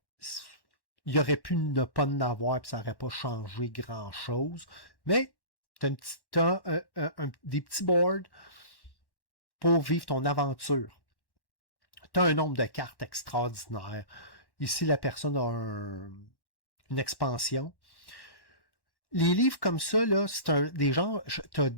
il aurait pu ne pas en avoir et ça n'aurait pas changé grand chose. Mais tu as des petits boards pour vivre ton aventure. Tu as un nombre de cartes extraordinaire. Ici, la personne a une expansion. Les livres comme ça, là, c'est des genres. T'as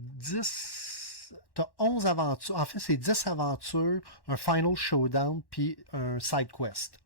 11 aventures. En fait, c'est 10 aventures, un Final Showdown, puis un Side Quest.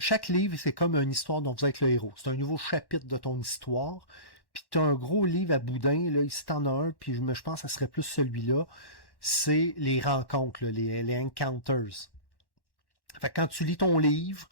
Chaque livre, c'est comme une histoire dont vous êtes le héros. C'est un nouveau chapitre de ton histoire. Puis tu as un gros livre à boudin. Là, ici, tu en as un, puis je pense que ça serait plus celui-là. C'est les rencontres, là, les encounters. Fait que quand tu lis ton livre,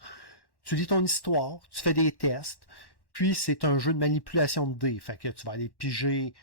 tu lis ton histoire, tu fais des tests, puis c'est un jeu de manipulation de dés. Fait que tu vas aller piger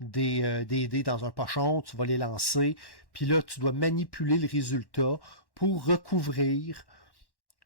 des dés dans un pochon, tu vas les lancer, puis là, tu dois manipuler le résultat pour recouvrir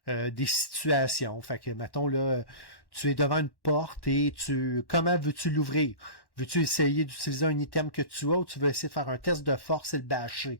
des situations. Fait que, mettons, là, tu es devant une porte et comment veux-tu l'ouvrir? Veux-tu essayer d'utiliser un item que tu as ou tu veux essayer de faire un test de force et le bâcher?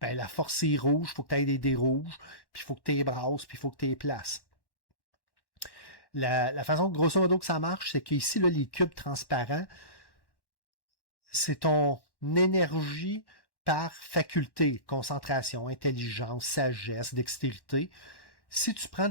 Ben, la force est rouge, il faut que tu aies des dés rouges, puis il faut que tu les brasses, puis il faut que tu les places. La façon, grosso modo, que ça marche, c'est qu'ici, là, les cubes transparents, c'est ton énergie par faculté, concentration, intelligence, sagesse, dextérité. Si tu prends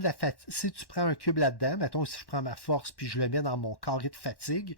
un cube là-dedans, mettons si je prends ma force puis je le mets dans mon carré de fatigue,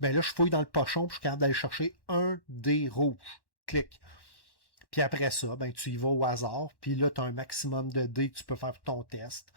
ben là je fouille dans le pochon puis je suis capable d'aller chercher un dé rouge. Clic. Puis après ça, ben, tu y vas au hasard. Puis là, tu as un maximum de dés que tu peux faire ton test.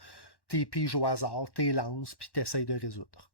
T'es piges au hasard, t'es lances, puis t'essayes de résoudre.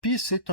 Puis c'est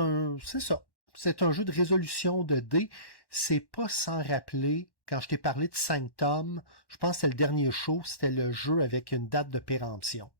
ça. C'est un jeu de résolution de dés. C'est pas sans rappeler, quand je t'ai parlé de 5 tomes, je pense que c'est le dernier show, c'était le jeu avec une date de péremption.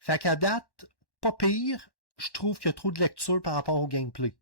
Fait qu'à date, pas pire, je trouve qu'il y a trop de lecture par rapport au gameplay.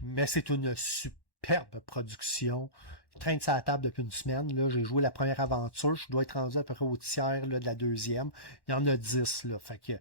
Mais c'est une superbe production. Je traîne ça à la table depuis une semaine. Là, j'ai joué la première aventure. Je dois être rendu à peu près au tiers là, de la deuxième. Il y en a 10. Là, fait que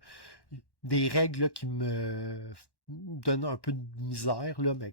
des règles là, qui me donnent un peu de misère. Là, mais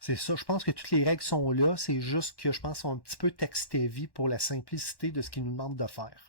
c'est ça. Je pense que toutes les règles sont là. C'est juste que je pense qu'ils sont un petit peu text-heavy pour la simplicité de ce qu'ils nous demandent de faire.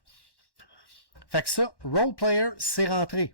Fait que ça, Role Player, c'est rentré.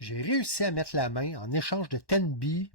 J'ai réussi à mettre la main en échange de 10B.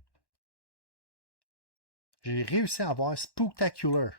J'ai réussi à avoir Spooktacular.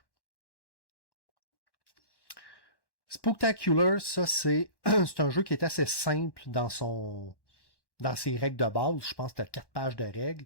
Spooktacular, ça c'est un jeu qui est assez simple dans ses règles de base. Je pense que tu as 4 pages de règles.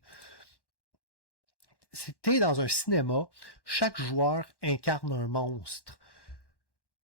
T'es dans un cinéma, chaque joueur incarne un monstre.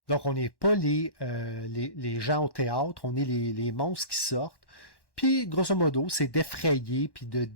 Donc, on n'est pas les gens au théâtre, on est les monstres qui sortent. Puis, grosso modo, c'est d'effrayer puis de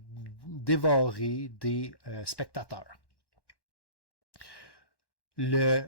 dévorer des spectateurs. Le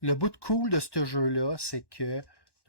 bout de cool de ce jeu-là, c'est que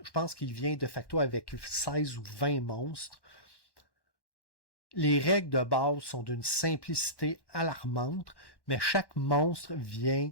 je pense qu'il vient de facto avec 16 ou 20 monstres. Les règles de base sont d'une simplicité alarmante, mais chaque monstre vient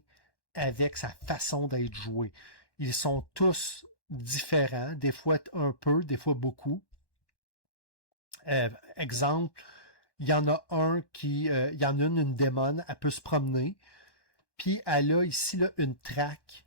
avec sa façon d'être joué. Ils sont tous différents, des fois un peu, des fois beaucoup. Exemple, il y en a il y en a une démone, elle peut se promener, puis elle a ici là, une traque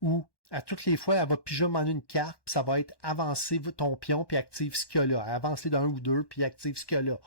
où à toutes les fois, elle va piger une carte, puis ça va être avancer ton pion, puis active ce qu'il y a là. Avancer d'un ou deux, puis active ce qu'il y a là.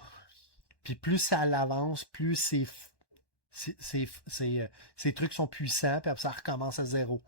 Puis plus ça l'avance, plus ces trucs sont puissants, puis après ça recommence à zéro.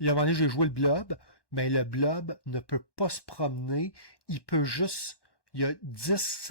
Il y a un moment donné, j'ai joué le blob, mais le blob ne peut pas se promener. Il peut juste. Il y a 10,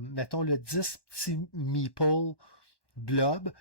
mettons le 10 petits meeple blob.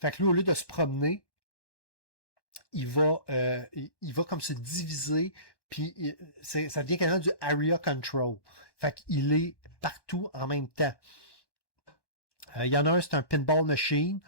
Fait que lui, au lieu de se promener, il va comme se diviser, puis ça devient quasiment du area control. Fait qu'il est partout en même temps. Il y en a un, c'est un pinball machine.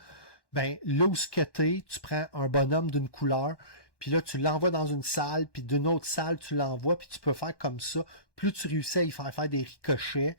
Ben, là où ce que t'es, tu prends un bonhomme d'une couleur, puis là, tu l'envoies dans une salle, puis d'une autre salle, tu l'envoies, puis tu peux faire comme ça. Plus tu réussis à y faire des ricochets,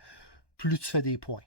plus tu fais des points.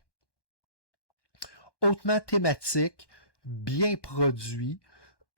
Hautement thématique, bien produit.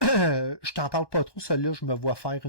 Je t'en parle pas trop, celle-là, je me vois faire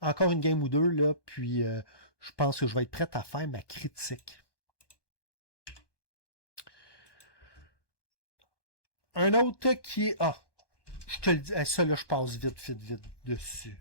encore une game ou deux, là, puis je pense que je vais être prête à faire ma critique. Un autre qui est... Ah, je te le dis, ça là, je passe vite dessus.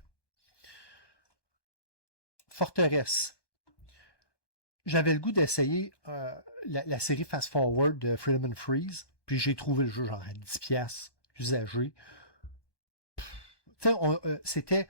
Forteresse. J'avais le goût d'essayer la série Fast Forward de Freedom and Freeze, puis j'ai trouvé le jeu genre à 10$ usagé. C'était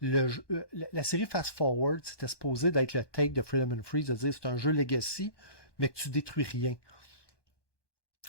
la série Fast Forward, c'était supposé d'être le take de Freedom and Freeze, de dire c'est un jeu legacy, mais que tu détruis rien.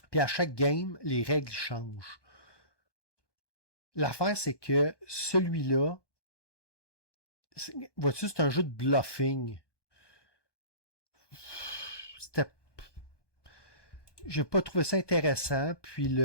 Puis à chaque game, les règles changent. L'affaire, c'est que celui-là, vois-tu, c'est un jeu de bluffing. J'ai pas trouvé ça intéressant. Puis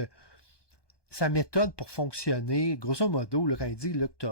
sa méthode pour fonctionner, grosso modo, là, quand il dit là, que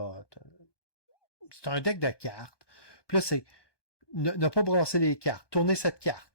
c'est un deck de cartes. Puis là, c'est ne pas brasser les cartes, tourner cette carte.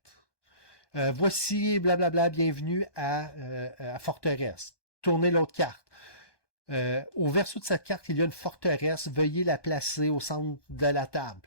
Voici, blablabla, bienvenue à Forteresse. Tournez l'autre carte. Au verso de cette carte, il y a une forteresse. Veuillez la placer au centre de la table.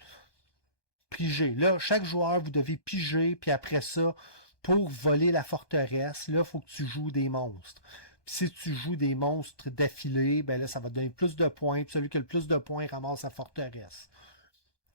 Piger. Là, chaque joueur, vous devez piger, puis après ça, pour voler la forteresse, là, il faut que tu joues des monstres. Puis si tu joues des monstres d'affilée, ben là, ça va te donner plus de points. Puis celui qui a le plus de points ramasse la forteresse.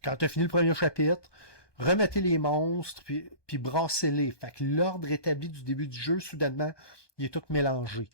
Quand tu as fini le premier chapitre, remettez les monstres, puis brassez-les. Fait que l'ordre établi du début du jeu, soudainement, il est tout mélangé.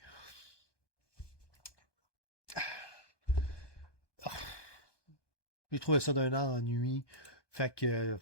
J'ai trouvé ça d'un ennui. Fait que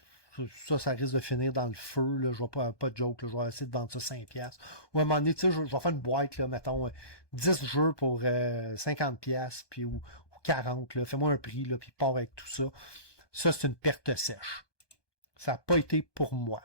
ça risque de finir dans le feu. Là. Je vois pas de joke. Là. Je vais essayer de vendre ça 5$. Ou à un moment donné, tu sais, je vais faire une boîte, là, mettons, 10 jeux pour 50$, puis, ou 40$. Là. Fais-moi un prix, là, puis pars avec tout ça. Ça, c'est une perte sèche. Ça n'a pas été pour moi.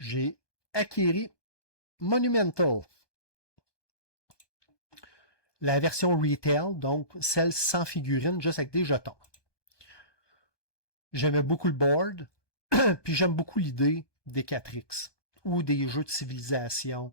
J'ai acquis Monumental. La version retail, donc celle sans figurine, juste avec des jetons. J'aimais beaucoup le board, puis j'aime beaucoup l'idée des 4X ou des jeux de civilisation,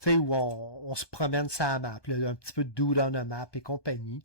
tu sais, où on se promène sur la map, là, un petit peu de doodle on a map et compagnie.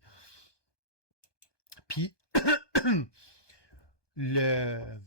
Puis le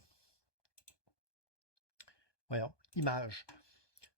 voyons, image.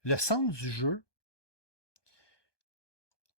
Le centre du jeu,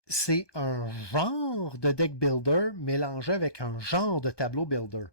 c'est un genre de deck builder mélangé avec un genre de tableau builder.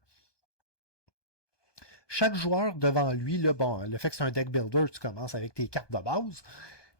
Chaque joueur devant lui, là, bon, le fait que c'est un deck builder, tu commences avec tes cartes de base,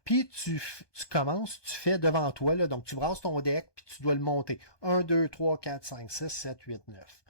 puis tu commences, tu fais devant toi, là, donc tu brasses ton deck, puis tu dois le monter. 1, 2, 3, 4, 5, 6, 7, 8, 9.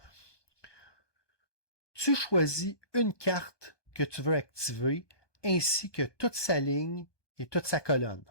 Tu choisis une carte que tu veux activer, ainsi que toute sa ligne et toute sa colonne.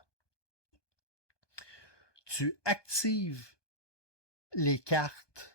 Tu actives les cartes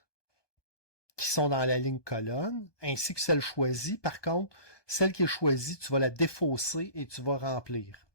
qui sont dans la ligne colonne, ainsi que celle choisie. Par contre, celle qui est choisie, tu vas la défausser et tu vas remplir.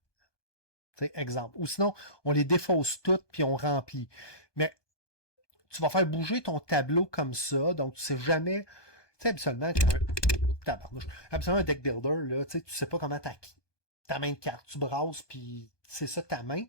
T'sais, exemple. Ou sinon, on les défausse toutes puis on remplit. Mais tu vas faire bouger ton tableau comme ça, donc tu sais jamais. Tu sais, habituellement, habituellement, un deck builder, là, tu sais pas comment ta main de carte. Tu brasses, puis c'est ça ta main.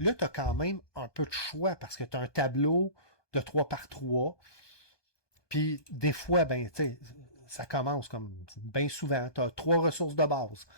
Là, tu as quand même un peu de choix parce que tu as un tableau de 3 par 3. Puis des fois, ben, tu sais, ça commence comme bien souvent. Tu as 3 ressources de base.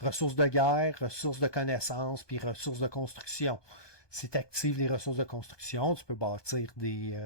Ressources de guerre, ressources de connaissances, puis ressources de construction. Si tu actives les ressources de construction, tu peux bâtir des...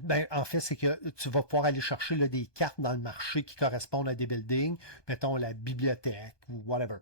Ben, en fait, c'est que tu vas pouvoir aller chercher là, des cartes dans le marché qui correspondent à des buildings, mettons la bibliothèque ou whatever.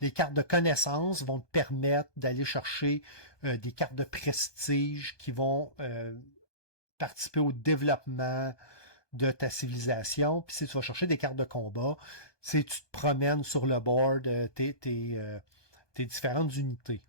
Les cartes de connaissances vont te permettre d'aller chercher des cartes de prestige qui vont participer au développement de ta civilisation. Puis si tu vas chercher des cartes de combat, si tu te promènes sur le board tes différentes unités.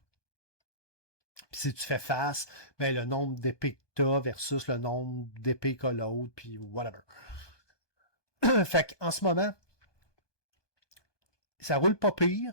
Puis si tu fais face, ben, le nombre d'épées que tu as versus le nombre d'épées qu'a l'autre, puis whatever. Fait qu'en ce moment, ça roule pas pire.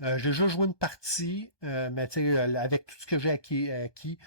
J'ai déjà joué une partie, mais avec tout ce que j'ai acquis,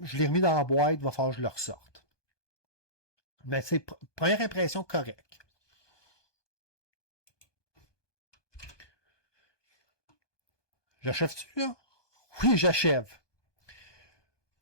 je l'ai remis dans la boîte, il va falloir que je le ressorte. Mais c'est première impression correcte. J'achève-tu là? Oui, j'achève.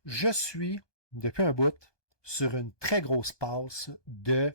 Je suis, depuis un bout, sur une très grosse passe de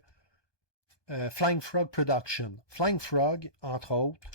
Flying Frog Production. Flying Frog, entre autres.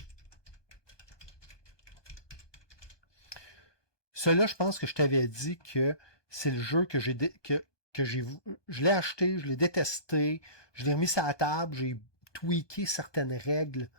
Celui-là, je pense que je t'avais dit que c'est le jeu que je l'ai acheté, je l'ai détesté, je l'ai remis sur la table, j'ai tweaké certaines règles.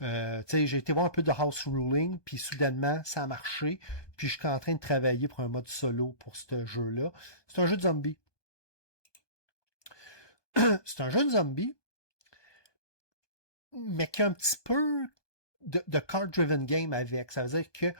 J'ai été voir un peu de house ruling, puis soudainement, ça a marché. Puis je suis en train de travailler pour un mode solo pour ce jeu-là. C'est un jeu de zombie. C'est un jeu de zombie, mais qui a un petit peu de card-driven game avec. Ça veut dire que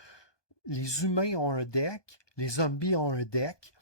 les humains ont un deck, les zombies ont un deck,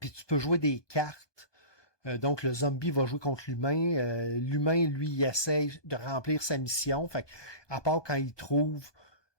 puis tu peux jouer des cartes. Donc le zombie va jouer contre l'humain. L'humain, lui, il essaie de remplir sa mission. Fait à part quand il trouve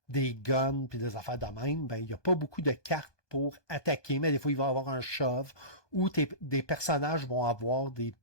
des guns puis des affaires de même, ben, il n'y a pas beaucoup de cartes pour attaquer, mais des fois, il va y avoir un shove où des personnages vont avoir des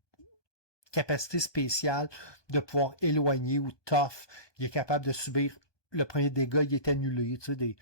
capacités spéciales de pouvoir éloigner ou tough. Il est capable de subir le premier dégât, il est annulé. Tu sais,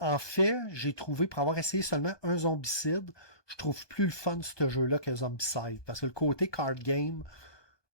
En fait, j'ai trouvé, pour avoir essayé seulement un zombicide, je trouve plus le fun ce jeu-là que Zombicide. Parce que le côté card game,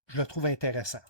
je le trouve intéressant.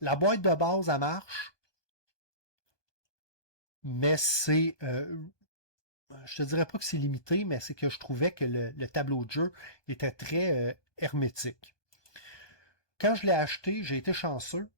La boîte de base, elle marche, mais c'est. Je te dirais pas que c'est limité, mais c'est que je trouvais que le tableau de jeu était très hermétique. Quand je l'ai acheté, j'ai été chanceux.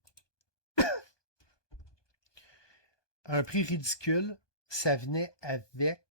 À un prix ridicule, ça venait avec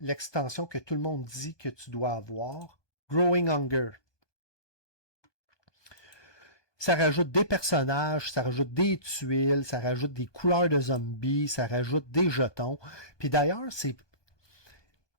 l'extension que tout le monde dit que tu dois avoir, Growing Hunger. Ça rajoute des personnages, ça rajoute des tuiles, ça rajoute des couleurs de zombies, ça rajoute des jetons. Puis d'ailleurs,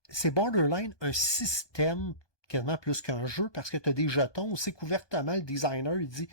c'est borderline un système quasiment plus qu'un jeu parce que tu as des jetons. C'est qu'ouvertement, le designer, il dit,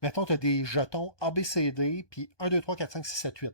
mettons, tu as des jetons ABCD, puis 1, 2, 3, 4, 5, 6, 7, 8.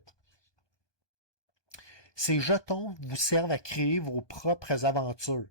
Ces jetons vous servent à créer vos propres aventures.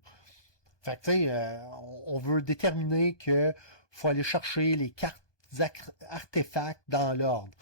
Fait que, tu sais, on veut déterminer qu'il faut aller chercher les cartes artefacts dans l'ordre.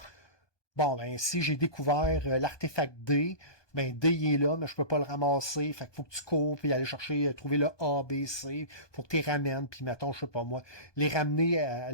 Bon, ben, si j'ai découvert l'artefact D, ben, D il est là, mais je peux pas le ramasser. Fait qu'il faut que tu cours, puis aller chercher, trouver le A, B, C. Faut que tu les ramènes, puis mettons, je sais pas moi, les ramener à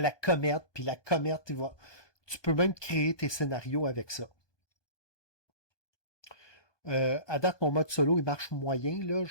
la comète, puis la comète, tu peux même créer tes scénarios avec ça. À date, mon mode solo, il marche moyen, là.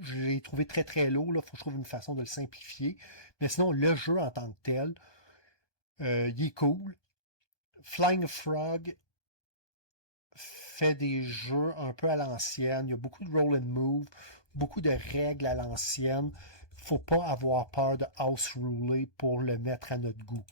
Je l'ai trouvé très très lourd, là. Faut que je trouve une façon de le simplifier. Mais sinon, le jeu en tant que tel, il est cool. Flying Frog fait des jeux un peu à l'ancienne. Il y a beaucoup de roll and move, beaucoup de règles à l'ancienne. Faut pas avoir peur de house ruler pour le mettre à notre goût.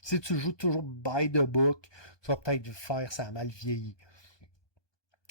Si tu joues toujours by the book, tu vas peut-être faire ça a mal vieilli.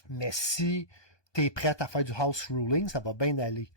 Mais si tu es prête à faire du house ruling, ça va bien aller.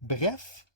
Bref,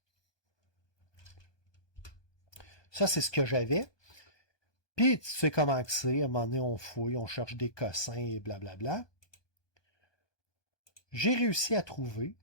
ça c'est ce que j'avais. Puis tu sais comment c'est, à un moment donné on fouille, on cherche des cossins et blablabla. J'ai réussi à trouver,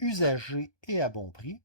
usagé et à bon prix,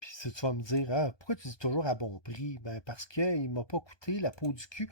puis si tu vas me dire, ah, pourquoi tu dis toujours à bon prix? Ben parce qu'il ne m'a pas coûté la peau du cul.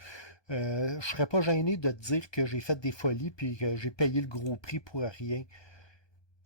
Je ne serais pas gêné de te dire que j'ai fait des folies puis que j'ai payé le gros prix pour rien.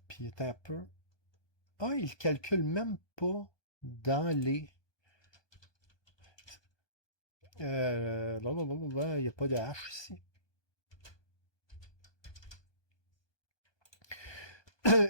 Puis il est un peu. Ah, il calcule même pas dans les. Il n'y a pas de H ici.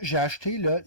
J'ai acheté là,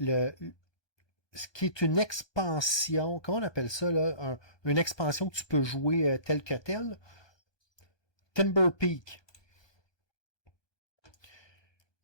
ce qui est une expansion. Comment on appelle ça là? Une expansion que tu peux jouer tel que tel. Timber Peak.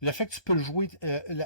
Le fait que tu peux le jouer,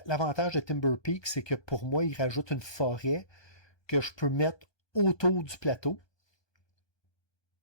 l'avantage de Timber Peak, c'est que pour moi, il rajoute une forêt que je peux mettre autour du plateau.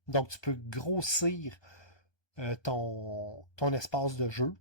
Donc, tu peux grossir ton espace de jeu.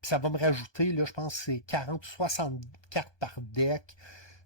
Puis ça va me rajouter, là, je pense que c'est 40 ou 60 cartes par deck.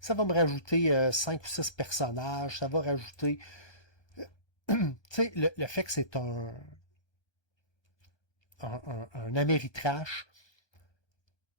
Ça va me rajouter 5 ou 6 personnages. Ça va rajouter. Tu sais, le fait que c'est un Ameritrash,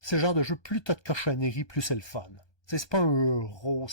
c'est le genre de jeu, plus t'as de cochonnerie, plus c'est le fun. Tu sais, c'est pas un euro.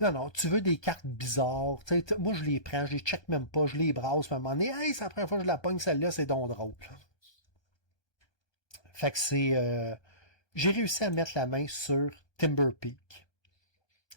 Non, non, tu veux des cartes bizarres. Moi, je les prends, je les check même pas, je les brasse, puis à un moment donné, hey, c'est la première fois que je la pogne, celle-là, c'est donc drôle. Fait que c'est. J'ai réussi à mettre la main sur Timber Peak.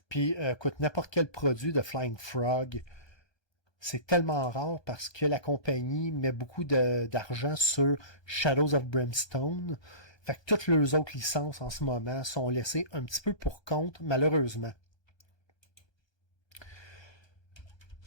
Puis, écoute, n'importe quel produit de Flying Frog, c'est tellement rare parce que la compagnie met beaucoup d'argent sur Shadows of Brimstone. Fait que toutes leurs autres licences en ce moment sont laissées un petit peu pour compte, malheureusement.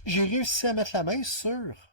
J'ai réussi à mettre la main sur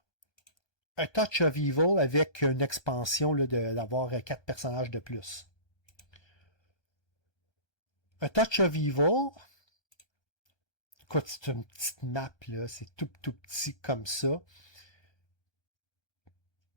A Touch of Evil avec une expansion d'avoir 4 personnages de plus. A Touch of Evil, écoute, c'est une petite map, là, c'est tout petit comme ça.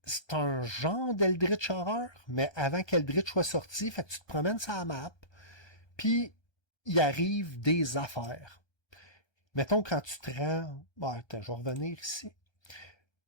C'est un genre d'Eldritch Horror, mais avant qu'Eldritch soit sorti, fait que tu te promènes sur la map, puis il arrive des affaires. Mettons quand tu te rends. Bon, attends, je vais revenir ici.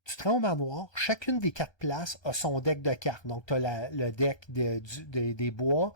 Tu te rends au manoir, chacune des 4 places a son deck de cartes. Donc, tu as le deck des bois,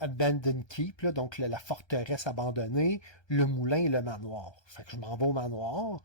Abandoned Keep, là, donc la forteresse abandonnée, le moulin et le manoir. Fait que je m'en vais au manoir,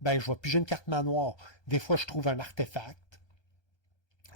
ben je vais piger une carte manoir. Des fois, je trouve un artefact.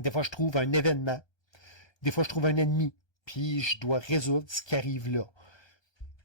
Des fois, je trouve un événement. Des fois, je trouve un ennemi. Puis, je dois résoudre ce qui arrive là.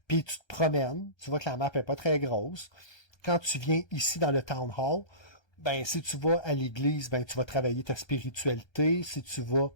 Puis, tu te promènes. Tu vois que la map n'est pas très grosse. Quand tu viens ici dans le Town Hall, ben, si tu vas à l'église, ben, tu vas travailler ta spiritualité. Si tu vas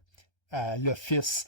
à l'office,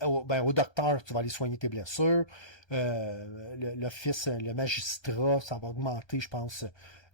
au docteur, tu vas aller soigner tes blessures. L'office, le magistrat, ça va augmenter, je pense,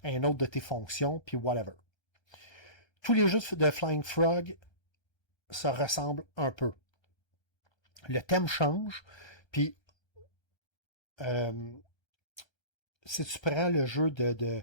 un autre de tes fonctions, puis whatever. Tous les jeux de Flying Frog se ressemblent un peu. Le thème change, puis euh, si tu prends le jeu de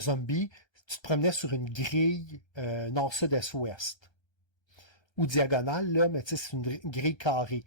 zombies, tu te promenais sur une grille nord-sud, est-ouest. Ou diagonale, là, mais tu sais, c'est une grille carrée.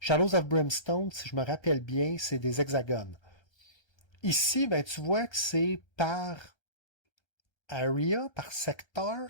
Shadows of Brimstone, si je me rappelle bien, c'est des hexagones. Ici, ben, tu vois que c'est par area, par secteur.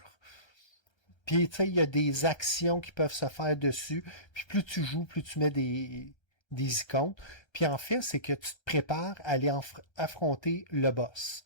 Puis, tu sais, il y a des actions qui peuvent se faire dessus. Puis, plus tu joues, plus tu mets des icônes. Puis, en fait, c'est que tu te prépares à aller affronter le boss.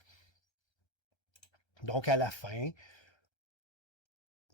Donc, à la fin,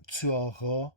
tu auras...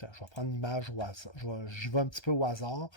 Attends, je vais prendre une image au hasard. J'y vais un petit peu au hasard.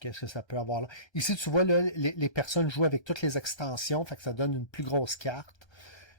Qu'est-ce que ça peut avoir là? Ici, tu vois, là, les personnes jouent avec toutes les extensions, fait que ça donne une plus grosse carte.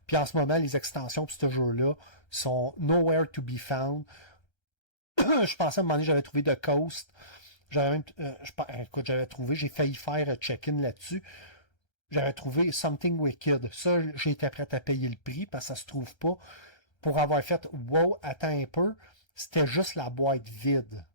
Puis en ce moment, les extensions pour ce jeu-là sont nowhere to be found. Je pensais à un moment donné, j'avais trouvé The Coast. Écoute, j'avais trouvé, j'ai failli faire un check-in là-dessus. J'avais trouvé Something Wicked. Ça, j'ai été prêt à payer le prix parce que ça se trouve pas. Pour avoir fait, wow, attends un peu, c'était juste la boîte vide.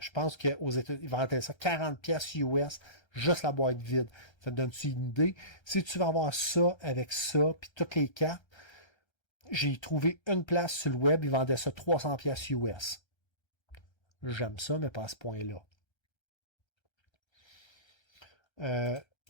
Je pense qu'aux États-Unis, ils vendaient ça 40 pièces US, juste la boîte vide. Ça te donne-tu une idée? Si tu veux avoir ça avec ça, puis toutes les cartes, j'ai trouvé une place sur le web, ils vendaient ça 300 pièces US. J'aime ça, mais pas à ce point-là.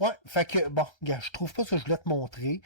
Ouais, fait que, bon, gars, je trouve pas ce que je voulais te montrer.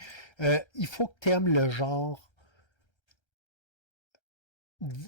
Il faut que tu aimes le genre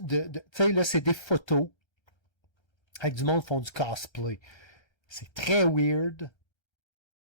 tu sais, là, c'est des photos avec du monde qui font du cosplay. C'est très weird.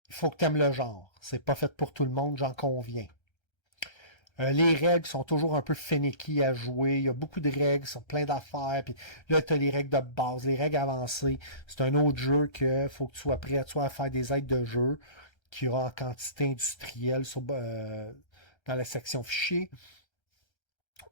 Il faut que tu aimes le genre. C'est pas fait pour tout le monde, j'en conviens. Les règles sont toujours un peu finicky à jouer. Il y a beaucoup de règles, sont plein d'affaires. Puis là, tu as les règles de base, les règles avancées. C'est un autre jeu que faut que tu sois prêt à faire des aides de jeu qui aura en quantité industrielle dans la section fichiers.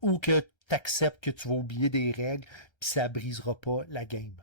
Ou que tu acceptes que tu vas oublier des règles, puis ça brisera pas la game.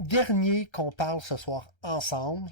Dernier qu'on parle ce soir ensemble,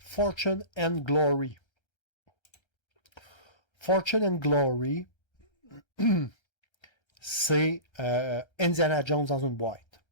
Fortune and Glory. Fortune and Glory, c'est Indiana Jones dans une boîte.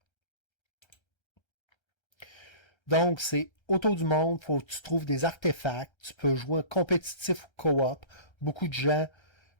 Donc, c'est autour du monde, il faut que tu trouves des artefacts, tu peux jouer compétitif ou co-op. Beaucoup de gens,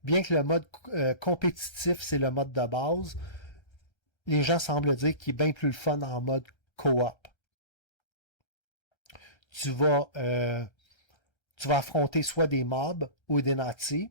bien que le mode compétitif, c'est le mode de base, les gens semblent dire qu'il est bien plus le fun en mode co-op. Tu vas affronter soit des mobs ou des nazis.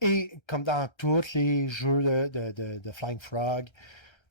Et comme dans tous les jeux de Flying Frog,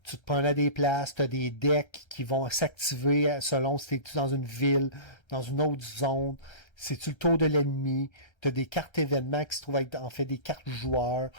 tu te prends à des places, tu as des decks qui vont s'activer selon si tu es dans une ville, dans une autre zone, si tu le tour de l'ennemi, tu as des cartes événements qui se trouvent être en fait des cartes joueurs,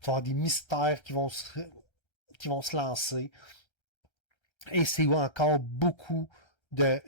tu vas avoir des mystères qui vont se lancer. Et c'est encore beaucoup de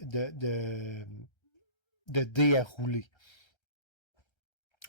dés à rouler.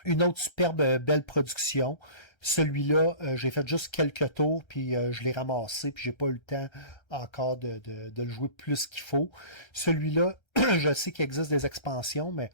Une autre superbe belle production. Celui-là, j'ai fait juste quelques tours, puis je l'ai ramassé, puis j'ai pas eu le temps encore de le jouer plus qu'il faut. Celui-là, je sais qu'il existe des expansions, mais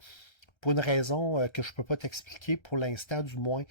pour une raison que je peux pas t'expliquer, pour l'instant du moins,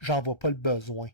j'en vois pas le besoin.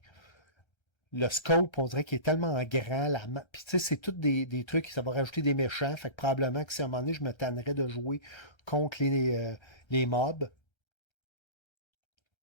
Le scope, on dirait qu'il est tellement grand. Puis tu sais, c'est tous des trucs, ça va rajouter des méchants, fait que probablement que si à un moment donné, je me tannerais de jouer contre les mobs,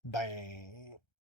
ben,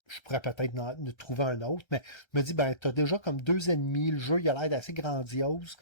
je pourrais peut-être trouver un autre, mais je me dis, ben, t'as déjà comme 2 ennemis, le jeu, il a l'air d'assez grandiose.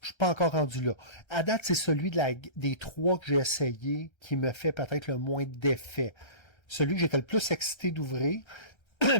Je suis pas encore rendu là. À date, c'est celui des 3 que j'ai essayé qui me fait peut-être le moins d'effet. Celui que j'étais le plus excité d'ouvrir,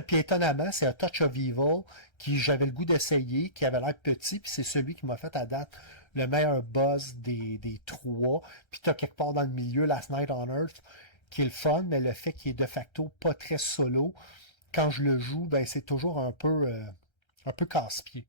puis étonnamment, c'est un Touch of Evil qui j'avais le goût d'essayer, qui avait l'air petit, puis c'est celui qui m'a fait à date le meilleur buzz des 3. Puis tu as quelque part dans le milieu Last Night on Earth, qui est le fun, mais le fait qu'il est de facto pas très solo, quand je le joue, ben c'est toujours un peu un peu casse-pied.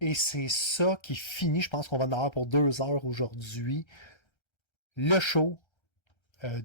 Et c'est ça qui finit. Je pense qu'on va en avoir pour 2 heures aujourd'hui. Le show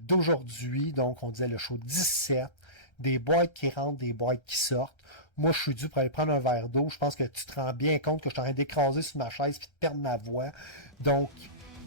d'aujourd'hui, donc on disait le show 17, des boîtes qui rentrent, des boîtes qui sortent. Moi, je suis dû pour aller prendre un verre d'eau. Je pense que tu te rends bien compte que je suis en train d'écraser sur ma chaise et de perdre ma voix. Donc,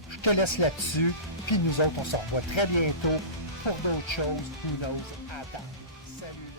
je te laisse là-dessus. Puis nous autres, on se revoit très bientôt pour d'autres choses. Who knows? Attends. Salut!